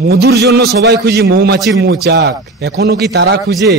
মধুর জন্য সবাই খুঁজি মৌমাছির মৌচাক, এখনো কি তারা খুঁজে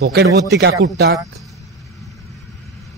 পকেট ভর্তি কাকুর টাক?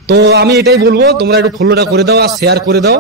তো আমি এটাই বলবো, তোমরা একটু ফলোটা করে দাও আর শেয়ার করে দাও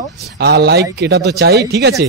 আর লাইক এটা তো চাই, ঠিক আছে?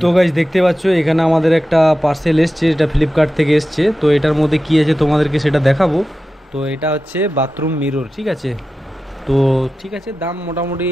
তো গাইস দেখতে পাচ্ছ এখানে আমাদের একটা পার্সেল এসছে, এটা ফ্লিপকার্ট থেকে এসছে। তো এটার মধ্যে কি আছে তোমাদেরকে সেটা দেখাবো। তো এটা হচ্ছে বাথরুম মিরর, ঠিক আছে? তো ঠিক আছে, দাম মোটামুটি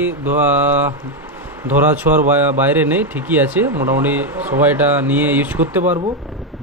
ধরা ছোঁয়ার বাইরে নেই, ঠিকই আছে মোটামুটি, সবাই এটা নিয়ে ইউজ করতে পারবো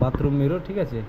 বাথরুম মিরর, ঠিক আছে?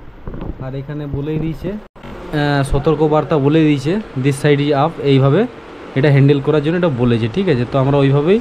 আর এখানে বলেই দিয়েছে, সতর্কবার্তা বলে দিয়েছে দিস সাইড ইজ আপ, এইভাবে এটা হ্যান্ডেল করার জন্য এটা বলেছে, ঠিক আছে? তো আমরা ওইভাবেই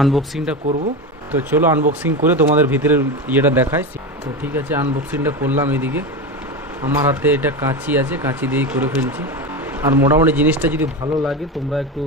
আনবক্সিংটা করব। তো চলো আনবক্সিং করে তোমাদের ভিতরের ইয়েটা দেখাই। তো ঠিক আছে, আনবক্সিংটা করলাম। এদিকে আমার হাতে এটা কাঁচি আছে, কাঁচি দিয়েই করে ফেলছি। আর মোটামুটি জিনিসটা যদি ভালো লাগে তোমরা একটু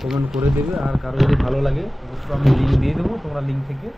কমেন্ট করে দেবে, আর কারো যদি ভালো লাগে অবশ্যই আমি লিঙ্ক দিয়ে দেবো, তোমরা লিঙ্ক থেকে।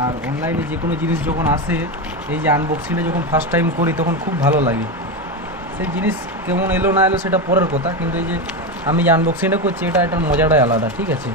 আর অনলাইনে যে কোনো জিনিস যখন আসে, এই যে আনবক্সিংটা যখন ফার্স্ট টাইম করি তখন খুব ভালো লাগে। সেই জিনিস কেমন এলো না এলো সেটা পরের কথা, কিন্তু এই যে আমি যে আনবক্সিংটা করছি এটার মজাটাই আলাদা, ঠিক আছে?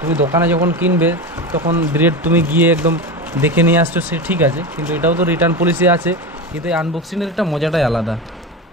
তুমি দোকানে যখন কিনবে তখন ডিরেক্ট তুমি গিয়ে একদম দেখে নিয়ে আসছো, সে ঠিক আছে, কিন্তু এটাও তো রিটার্ন পলিসি আছে, কিন্তু এই আনবক্সিংয়ের একটা মজাটাই আলাদা।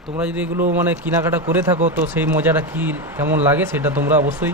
তোমরা যদি এগুলো মানে কেনাকাটা করে থাকো তো সেই মজাটা কী কেমন লাগে সেটা তোমরা অবশ্যই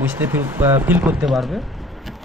বুঝতে ফিল করতে পারবে।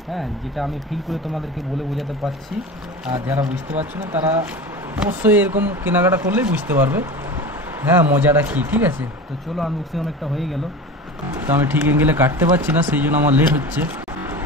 হ্যাঁ, যেটা আমি ফিল করে তোমাদেরকে বলে বোঝাতে পারছি, আর যারা বুঝতে পারছো না তারা অবশ্যই এরকম কেনাকাটা করলেই বুঝতে পারবে হ্যাঁ মজাটা কী, ঠিক আছে? তো চলো, আনবক্সিং অনেকটা হয়ে গেল, তো আমি ঠিক অ্যাঙ্গেলে কাটতে পারছি না, সেই জন্য আমার লেট হচ্ছে।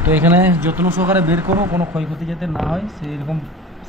তো এখানে যত্ন সহকারে বের করবো, কোনো ক্ষয়ক্ষতি যাতে না হয় সেই এরকম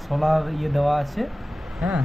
সোলার ইয়ে দেওয়া আছে, হ্যাঁ,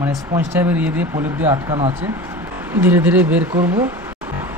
মানে স্পঞ্জ টাইপের ইয়ে দিয়ে প্রলেপ দিয়ে আটকানো আছে। ধীরে ধীরে বের করব,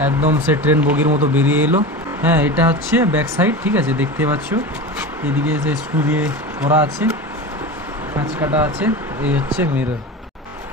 একদম সে ট্রেন বগির মতো বেরিয়ে এলো। হ্যাঁ, এটা হচ্ছে ব্যাক সাইড, ঠিক আছে? দেখতে পাচ্ছ এদিকে যে স্ক্রু দিয়ে করা আছে, কাঁচ কাটা আছে, এই হচ্ছে মিরর।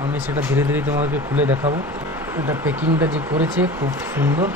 আমি সেটা ধীরে ধীরে তোমাদেরকে খুলে দেখাবো। এটা প্যাকিংটা যে করেছে খুব সুন্দর,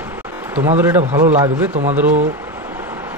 তোমাদেরও এটা ভালো লাগবে। তোমাদেরও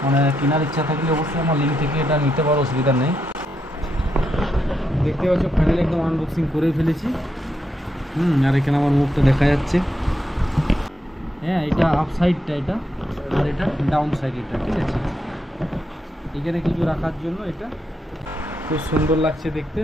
মানে কেনার ইচ্ছা থাকলে অবশ্যই আমার লিঙ্ক থেকে এটা নিতে পারো, অসুবিধা নেই। দেখতে পাচ্ছ ফাইনালি একদম আনবক্সিং করেই ফেলেছি। আর এখানে আমার মুখটা দেখা যাচ্ছে। হ্যাঁ, এটা আপ সাইডটা এটা, আর এটা ডাউন সাইড এটা, ঠিক আছে? এখানে কিছু রাখার জন্য এটা খুব সুন্দর লাগছে দেখতে।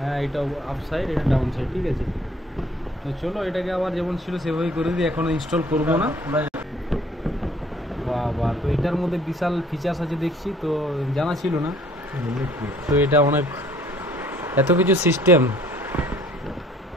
হ্যাঁ, এটা আপ সাইড, এটা ডাউন সাইড, ঠিক আছে? তো চলো এটাকে আবার যেমন ছিল সেভাবেই করে দিই, এখন ইনস্টল করব না। বাহ, তো এটার মধ্যে বিশাল ফিচার্স আছে দেখছি, তো জানা ছিল না। তো এটা অনেক এত কিছু সিস্টেম,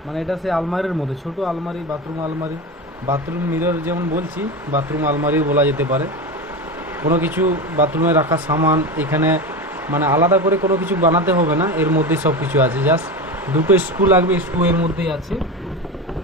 মানে এটা সে আলমারির মধ্যে, ছোট আলমারি, বাথরুম আলমারি, বাথরুম মিরর যেমন বলছি, বাথরুম আলমারিও বলা যেতে পারে। কোনো কিছু বাথরুমে রাখা সামান এখানে মানে আলাদা করে কোনো কিছু বানাতে হবে না, এর মধ্যেই সব কিছু আছে। জাস্ট দুটো স্ক্রু লাগবে, স্ক্রু এর মধ্যেই আছে।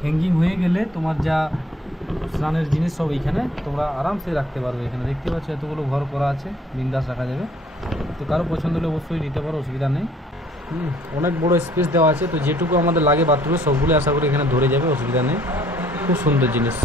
হ্যাঙ্গিং হয়ে গেলে তোমার যা স্নানের জিনিস সব এখানে তোমরা আরামসে রাখতে পারবে। এখানে দেখতে পাচ্ছ এতগুলো ঘর করা আছে, বিন্দাস রাখা যাবে। তো কারো পছন্দ হলে অবশ্যই নিতে পারো, অসুবিধা নেই। অনেক বড় স্পেস দেওয়া আছে, তো যেটুকু আমাদের লাগে বাথরুমে সবগুলো আশা করি এখানে ধরে যাবে, অসুবিধা নেই। খুব সুন্দর জিনিস।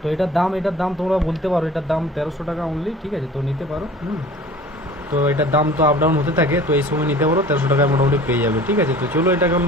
তো এটার দাম তোমরা বলতে পারো, এটার দাম 1300 টাকা অনলি, ঠিক আছে? তো নিতে পারো। তো এটার দাম তো আপ ডাউন হতে থাকে, তো এই সময় নিতে পারো, 1300 টাকায় মোটামুটি পেয়ে যাবে, ঠিক আছে? তো চলো এটা এখন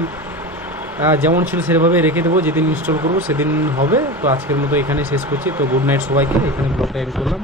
যেমন ছিল সেভাবে রেখে দেবো, যেদিন ইনস্টল করবো সেদিন হবে। তো আজকের মতো এখানে শেষ করছি। তো গুড নাইট সবাইকে, এখানে ব্লগটা এন্ড করলাম।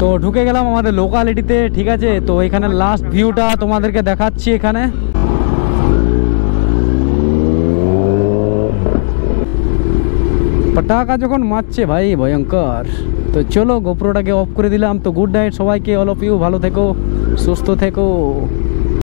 তো ঢুকে গেলাম আমাদের লোকালিটিতে, ঠিক আছে? তো এখানে লাস্ট ভিউটা তোমাদেরকে দেখাচ্ছি। এখানে পটাকা যখন মারছে ভাই ভয়ঙ্কর। তো চলো গোপ্রোটাকে অফ করে দিলাম। তো গুড নাইট সবাইকে, অল অফ ইউ, ভালো থেকো, সুস্থ থেকো।